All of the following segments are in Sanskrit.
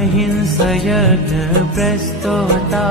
अहिंसयज्ञ प्रस्तोता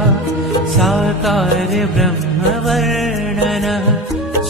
साकार ब्रह्मवर्णनः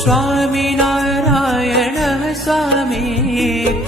स्वामिनारायणः स्वामी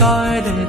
कार्यदोषनिवारकः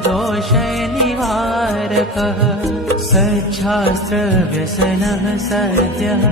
सच्छास्त्रव्यसनः सद्यः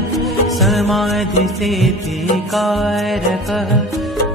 समाधिस्थितिकारकः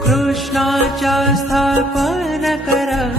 कृष्णाचास्थापनकरः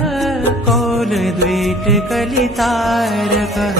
कौलद्वीटकलितारकः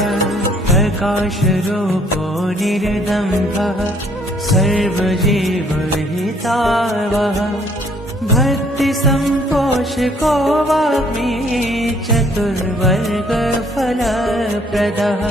प्रकाशरूपो निर्दम्भः सर्वजीवहितावः भक्तिसम्पोषको वाग्मी चतुर्वर्गफलप्रदः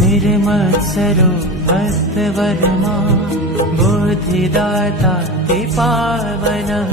निर्मत्सरो भक्तवर्मा बुद्धिदातातिपावनः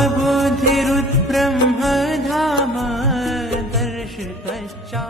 अबुद्धिरुत्ब्रह्मधाम दर्शकश्चा